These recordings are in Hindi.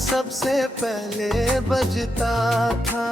सबसे पहले बजता था।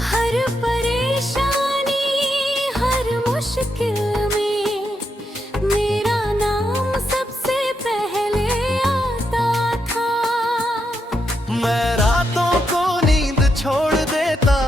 हर परेशानी हर मुश्किल में मेरा नाम सबसे पहले आता था। मैं रातों को नींद छोड़ देता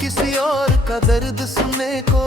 किसी और का दर्द सुनने को,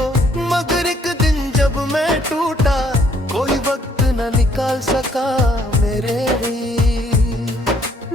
मगर एक दिन जब मैं टूटा कोई वक्त न निकाल सका मेरे लिए।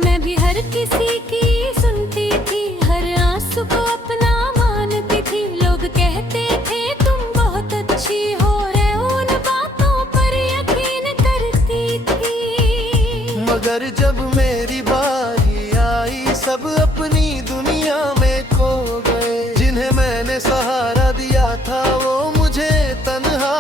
मैं भी हर किसी की सुनती थी, हर आंसू को अपना मानती थी। लोग कहते थे तुम बहुत अच्छी हो, रे उन बातों पर यकीन करती थी। मगर जब मेरी बारी आई सब अपनी दुनिया में खो गए। जिन्हें मैंने सहारा दिया था वो मुझे तन्हा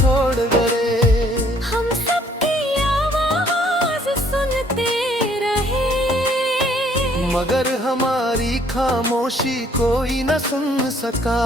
छोड़ गए। हम सबकी आवाज सुनते रहे, मगर हमारी खामोशी कोई न सुन सका।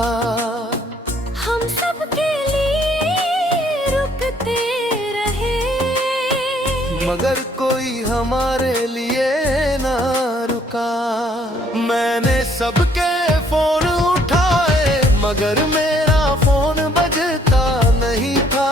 हम सबके लिए रुकते रहे, मगर कोई हमारे लिए ना रुका। मैंने सबके फोन उठाए मगर मेरा फोन बजता नहीं था।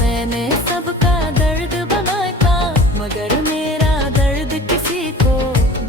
मैंने सबका दर्द बनाता मगर मेरा दर्द किसी को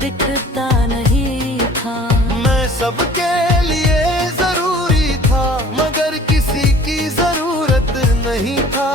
दिखता नहीं था। मैं सबके लिए जरूरी था मगर किसी की जरूरत नहीं था।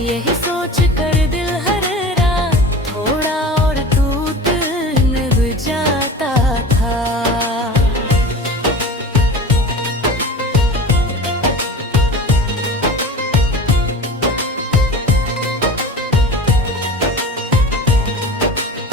यही सोच कर दिल हर रात थोड़ा और टूटने जाता था।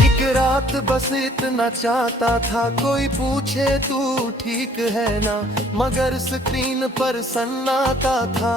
एक रात बस इतना चाहता था कोई पूछे तू ठीक है ना, मगर स्क्रीन पर सन्नाटा था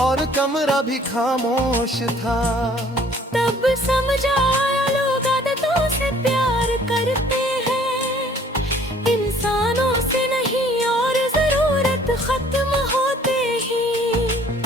और कमरा भी खामोश था। तब समझा लोग आदतों से प्यार करते हैं, इंसानों से नहीं, और जरूरत खत्म होते ही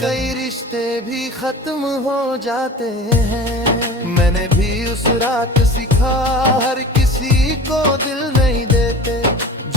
कई रिश्ते भी खत्म हो जाते हैं। मैंने भी उस रात सीखा हर किसी को दिल नहीं देते।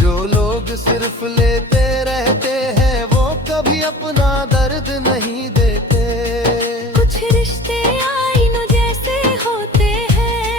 जो लोग सिर्फ लेते रहते हैं वो कभी अपना दर्द नहीं देते। कुछ रिश्ते आईनों जैसे होते हैं,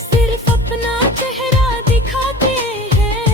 सिर्फ अपना चेहरा दिखाते हैं।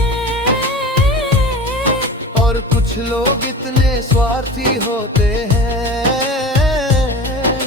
और कुछ लोग इतने स्वार्थी होते हैं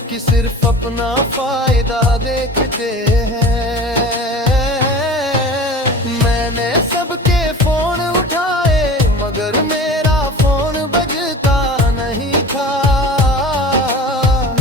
कि सिर्फ अपना फायदा देखते हैं। मैंने सबके फोन उठाए मगर मेरा फोन बजता नहीं था।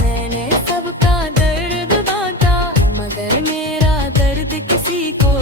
मैंने सबका दर्द बांटा मगर मेरा दर्द किसी को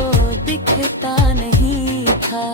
दिखता नहीं था।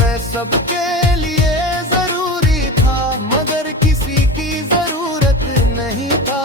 मैं सबके लिए जरूरी था मगर किसी की जरूरत नहीं था।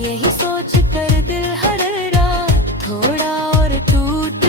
यही सोच कर दिल हर रात थोड़ा और टूट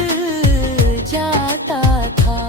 जाता था।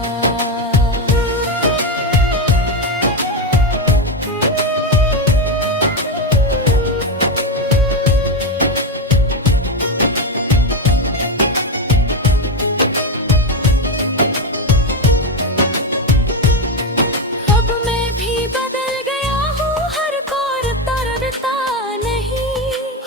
अब मैं भी बदल गया हूँ, हर कोर दर्दता नहीं।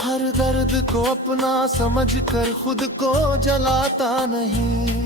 हर दर्द को अपना समझ कर खुद को जलाता नहीं।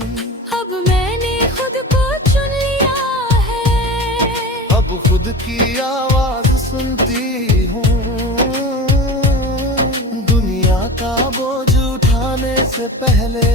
अब मैंने खुद को चुन लिया है, अब खुद की आवाज सुनती हूँ। दुनिया का बोझ उठाने से पहले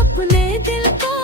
अपने दिल को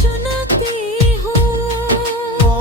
चुनती हूँ। ओ,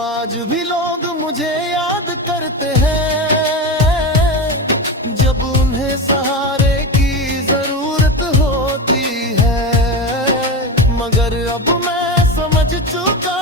आज भी लोग मुझे याद करते हैं जब उन्हें सहारे की जरूरत होती है। मगर अब मैं समझ चुका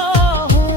हूँ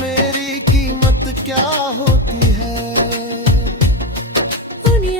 मेरी कीमत क्या होती है।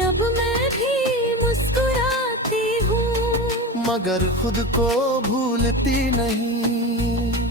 अब मैं भी मुस्कुराती हूँ मगर खुद को भूलती नहीं।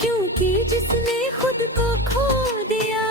क्यों की जिसने खुद को खो दिया,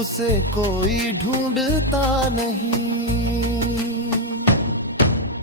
उसे कोई ढूंढता नहीं।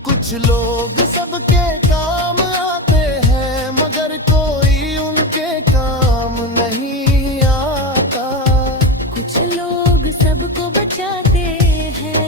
कुछ लोग सबके काम आते हैं, मगर कोई उनके काम नहीं आता। कुछ लोग सबको बचाते हैं,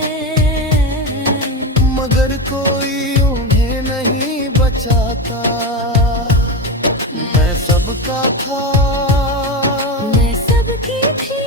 मगर कोई उन्हें नहीं बचाता। मैं सबका था, मैं सबकी थी,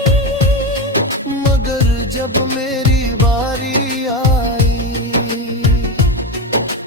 मगर जब मेरी बारी आई,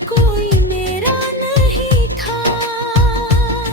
कोई मेरा नहीं था।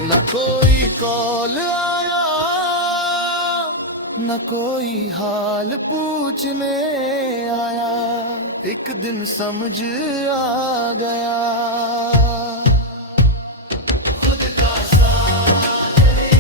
न कोई कॉल आया, न कोई हाल पूछने आया। एक दिन समझ आ गया, खुद का साथ है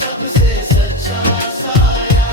सबसे सच्चा साया।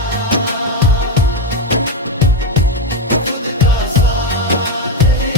खुद का साथ है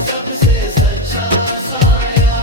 सबसे सच्चा साया।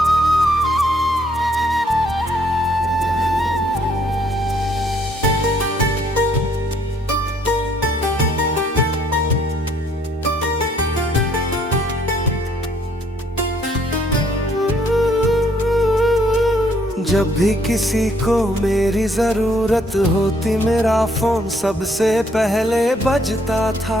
जब भी किसी को मेरी जरूरत होती, मेरा फोन सबसे पहले बजता था।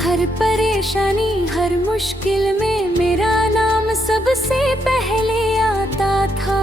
हर परेशानी हर मुश्किल में मेरा नाम सबसे पहले आता था।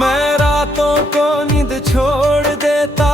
मैं रातों को नींद छोड़ देता,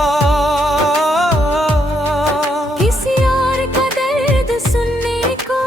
किसी और का दर्द सुनने को,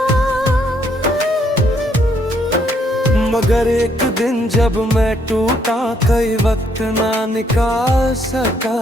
मगर एक दिन जब मैं टूटा, कई वक्त ना निकाल सका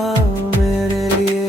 मेरे लिए।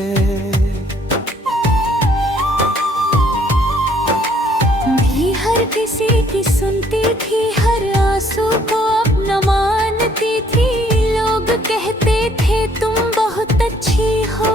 भी हर किसी की सुनती थी, हर आंसू को अपना मानती थी। लोग कहते थे तुम बहुत अच्छी हो,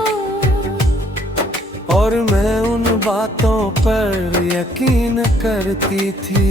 और मैं उन बातों पर यकीन करती थी।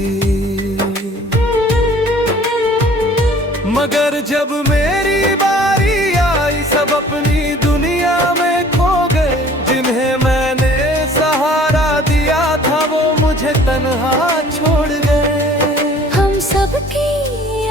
मगर जब मेरी बारी आई, सब अपनी दुनिया में खो गए। जिन्हें मैंने सहारा दिया था, वो मुझे तन्हा छोड़ गए। हम सबकी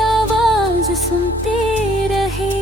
आवाज सुनते रहे,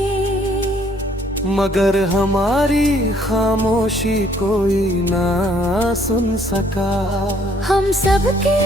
मगर हमारी खामोशी कोई ना सुन सका। हम सबके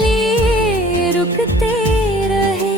लिए रुकते रहे,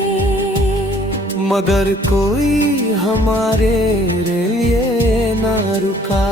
मगर कोई हमारे लिए ना रुका।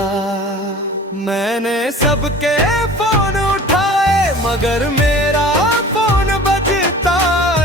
मैंने सबके फोन उठाए, मगर मेरा फोन बजता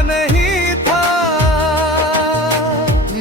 नहीं था।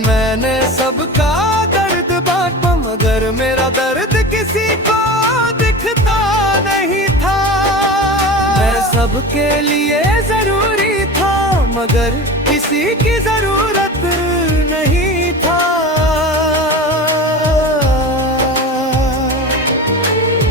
मैंने सबका दर्द बांटा, मगर मेरा दर्द किसी को दिखता नहीं था। मैं सबके लिए जरूरी था, मगर किसी की जरूरत नहीं था।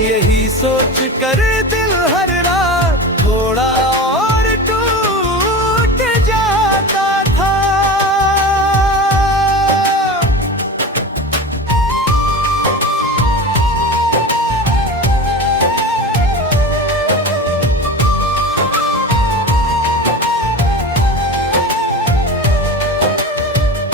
यही सोच कर दिल हर रात थोड़ा और टूट जाता था।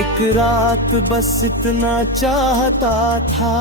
एक रात बस इतना चाहता था,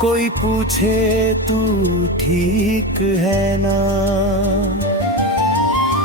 कोई पूछे तू ठीक है ना।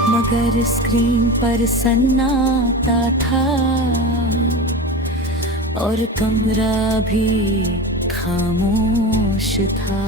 मगर स्क्रीन पर सन्नाटा था, और कमरा भी खामोश था।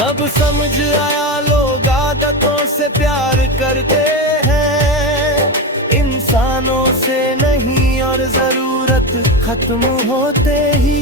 तब समझ आया लोग आदतों से प्यार करते हैं, इंसानों से नहीं। और जरूरत खत्म होते ही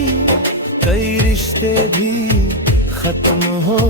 कई रिश्ते भी खत्म हो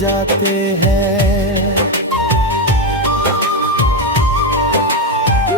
जाते हैं।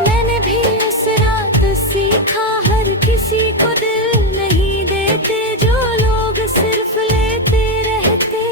मैंने भी उस रात सीखा, हर किसी को दिल नहीं देते जो लोग सिर्फ लेते रहते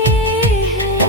हैं।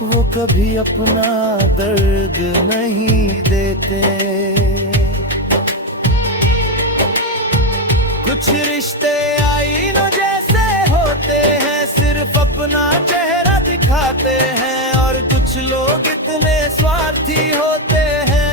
वो कभी अपना दर्द नहीं देते। कुछ रिश्ते आईनों जैसे होते हैं, सिर्फ अपना चेहरा दिखाते हैं। और कुछ लोग इतने स्वार्थी होते हैं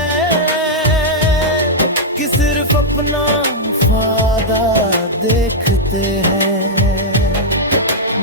कि सिर्फ अपना फायदा देखते हैं।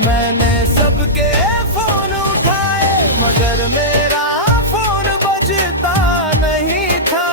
मैंने सबके फोन उठाए मगर मेरा फोन बजता नहीं था।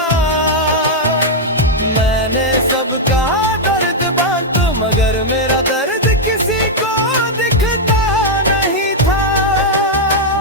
मैंने सबका दर्द बांटा मगर मेरा दर्द किसी को दिखता नहीं था।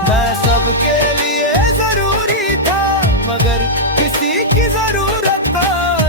मैं सबके लिए जरूरी था मगर किसी की जरूरत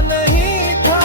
नहीं था।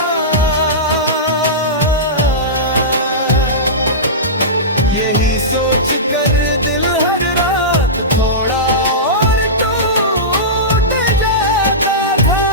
यही सोच कर दिल हर रात थोड़ा और टूट जाता था।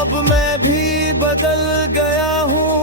अब मैं भी बदल गया हूँ,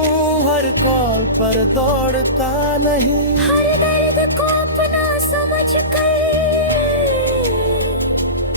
हर कॉल पर दौड़ता नहीं। हर दर्द को अपना समझ कर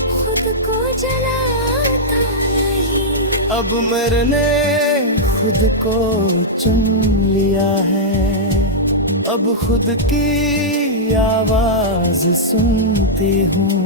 खुद को जलाता नहीं। अब मरने खुद को चुन लिया है। अब खुद की आवाज सुनती हूँ।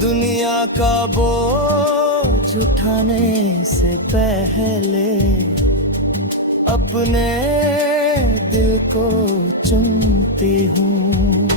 दुनिया का बोझ उठाने से पहले अपने दिल को चुनती हूँ।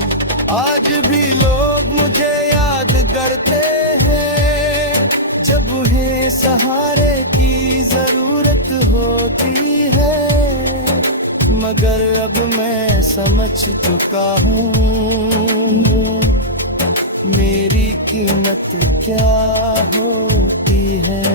आज भी लोग मुझे याद करते हैं जब उन्हें सहारे की जरूरत होती है। मगर अब मैं समझ चुका हूँ मेरी कीमत क्या होती है।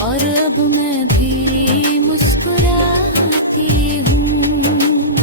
और अब मैं भी मुस्कुराती हूँ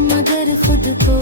मगर खुद को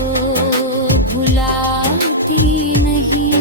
भुलाती नहीं।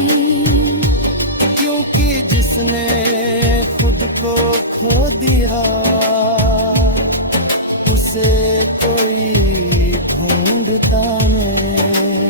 क्योंकि जिसने खुद को खो दिया उसे कोई ढूंढता नहीं।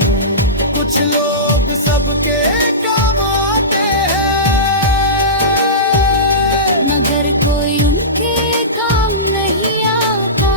कुछ लोग सबके काम आते हैं मगर कोई उनके काम नहीं आता।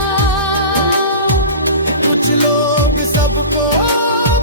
कुछ लोग सबको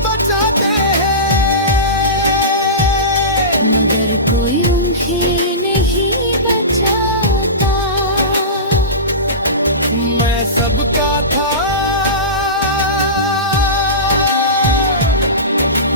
बचाते हैं मगर कोई उन्हें नहीं बचाता। मैं सबका था,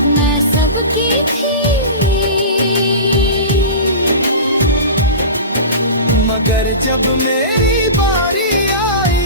मैं सबकी थी मगर जब मेरी बारी आई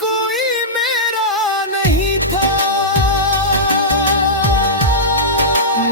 कोई मेरा नहीं था।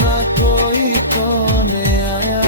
ना कोई कौन आया,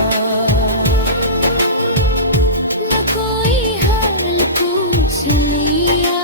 न कोई हाल पूछ लिया।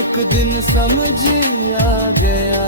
एक दिन समझ आ गया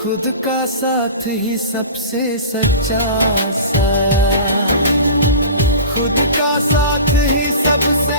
खुद का साथ ही सबसे सच्चा साया। खुद का साथ ही सबसे